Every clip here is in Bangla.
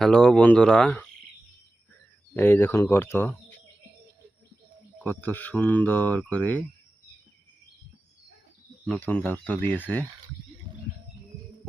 হ্যালো বন্ধুরা, এই দেখুন গর্ত কত সুন্দর করে নতুন গর্ত দিয়েছে।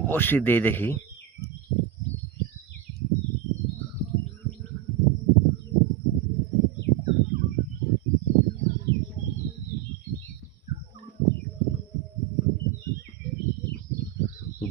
বসি দিয়ে দেখি।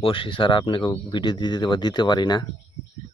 বসি ছাড়া আপনাকে ভিডিও দিতে পারি না,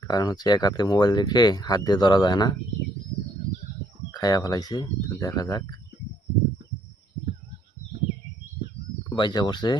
কারণ হচ্ছে এক হাতে মোবাইল রেখে হাত দিয়ে ধরা যায় না। খায়া ফেলাইছে, তো দেখা যাক। বাইচা পড়ছে,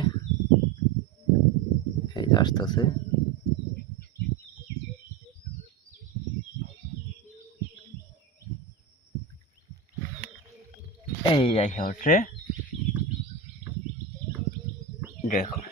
এই যে আসতেছে। এই আইসা হচ্ছে, দেখুন।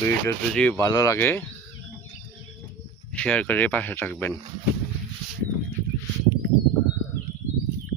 ভিডিও যদি ভালো লাগে শেয়ার করে পাশে থাকবেন।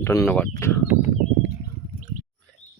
ধন্যবাদ।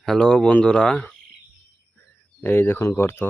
হ্যালো বন্ধুরা, এই দেখুন গর্ত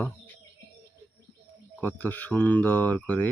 কত সুন্দর করে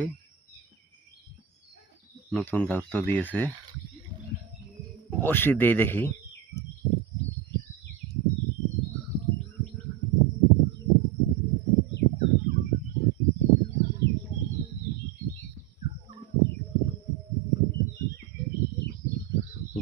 নতুন গর্ত দিয়েছে। বসি দিয়ে দেখি।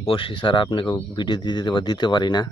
বসি ছাড়া আপনাকে ভিডিও দিতে পারি না,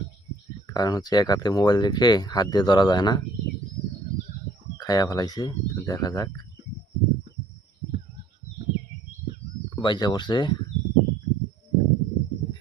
কারণ হচ্ছে এক হাতে মোবাইল রেখে হাত দিয়ে ধরা যায় না। খায়া ফেলাইছে, তো দেখা যাক। বাইচা পড়ছে,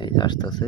এই যে আসতেছে।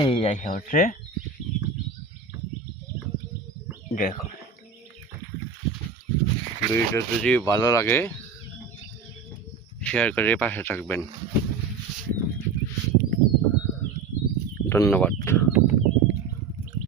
এই আইসা হচ্ছে, দেখুন। ভিডিও যদি ভালো লাগে শেয়ার করে পাশে থাকবেন। ধন্যবাদ।